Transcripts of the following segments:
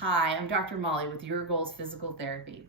Hi, I'm Dr. Molly with Your Goals Physical Therapy.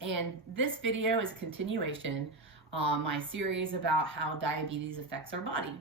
And this video is a continuation on my series about how diabetes affects our body.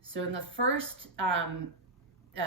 So in the first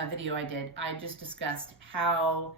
video I just discussed how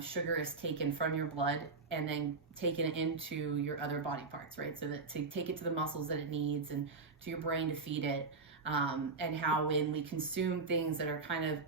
sugar is taken from your blood and then taken into your other body parts, right? So that to take it to the muscles that it needs and to your brain to feed it, and how when we consume things that are kind of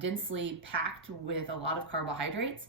densely packed with a lot of carbohydrates,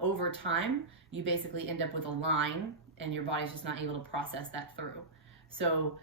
over time, you basically end up with a line and your body's just not able to process that through. So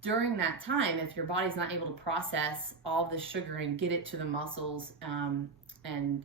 during that time, if your body's not able to process all the sugar and get it to the muscles and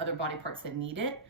other body parts that need it,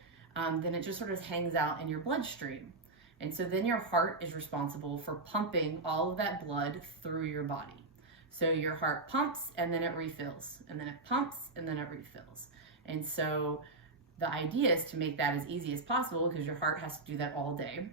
then it just sort of hangs out in your bloodstream. And so then your heart is responsible for pumping all of that blood through your body. So your heart pumps and then it refills, and then it pumps and then it refills. And so the idea is to make that as easy as possible because your heart has to do that all day.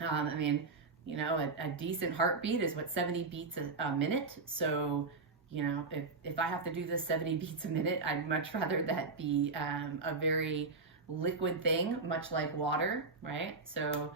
A decent heartbeat is 70 beats a minute. So, if I have to do this 70 beats a minute, I'd much rather that be a very liquid thing, much like water, right? So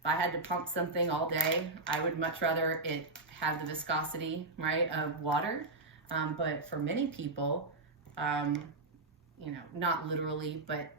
if I had to pump something all day, I would much rather it have the viscosity, right, of water. But for many people, not literally, but,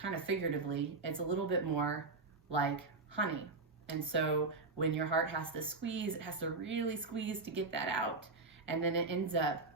kind of figuratively, it's a little bit more like honey. And so when your heart has to squeeze, it has to really squeeze to get that out. And then it ends up,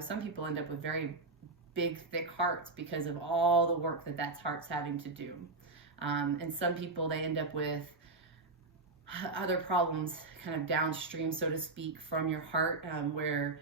some people end up with very big, thick hearts because of all the work that heart's having to do. And some people, they end up with other problems kind of downstream, so to speak, from your heart, where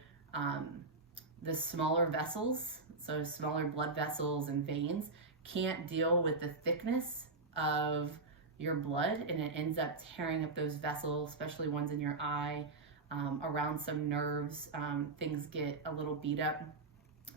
the smaller vessels, so smaller blood vessels and veins, can't deal with the thickness of your blood, and it ends up tearing up those vessels, especially ones in your eye, around some nerves. Things get a little beat up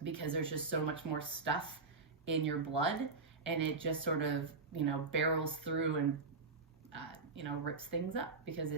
because there's just so much more stuff in your blood, and it just sort of, barrels through and rips things up because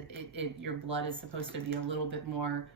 your blood is supposed to be a little bit more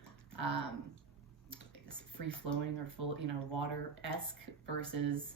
free-flowing or full, water-esque versus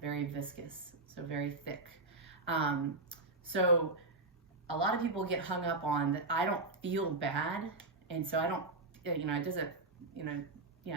very viscous, so very thick. So a lot of people get hung up on that I don't feel bad, and so I don't, it doesn't,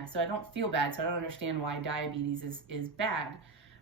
so I don't feel bad, so I don't understand why diabetes is bad.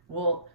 Well,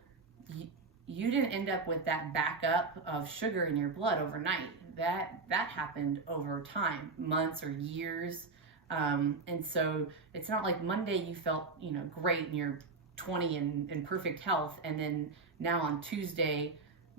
you didn't end up with that backup of sugar in your blood overnight. That happened over time, months or years. And so it's not like Monday you felt, great and you're 20 and in perfect health. And then now on Tuesday,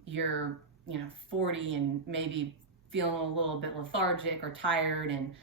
you're, 40 and maybe feeling a little bit lethargic or tired, and,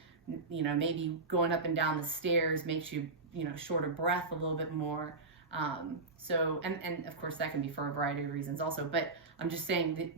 maybe going up and down the stairs makes you, short of breath a little bit more. And of course that can be for a variety of reasons also, but I'm just saying that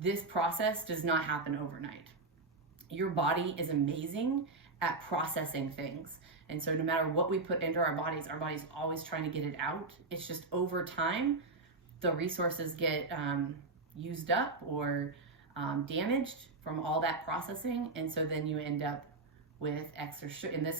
this process does not happen overnight. Your body is amazing at processing things. And so no matter what we put into our body's always trying to get it out. It's just over time, the resources get used up or damaged from all that processing. And so then you end up with extra sugar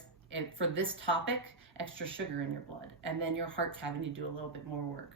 for this topic, extra sugar in your blood. And then your heart's having to do a little bit more work,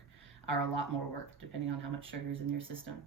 or a lot more work, depending on how much sugar is in your system.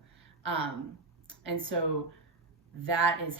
And so that is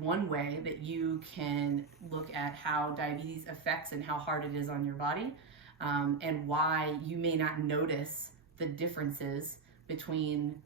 one way that you can look at how diabetes affects and how hard it is on your body, and why you may not notice the differences between,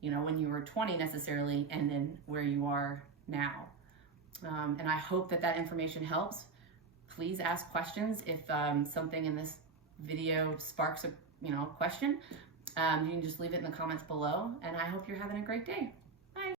when you were 20 necessarily and then where you are now. And I hope that information helps. Please ask questions if something in this video sparks a question. You can just leave it in the comments below, and I hope you're having a great day.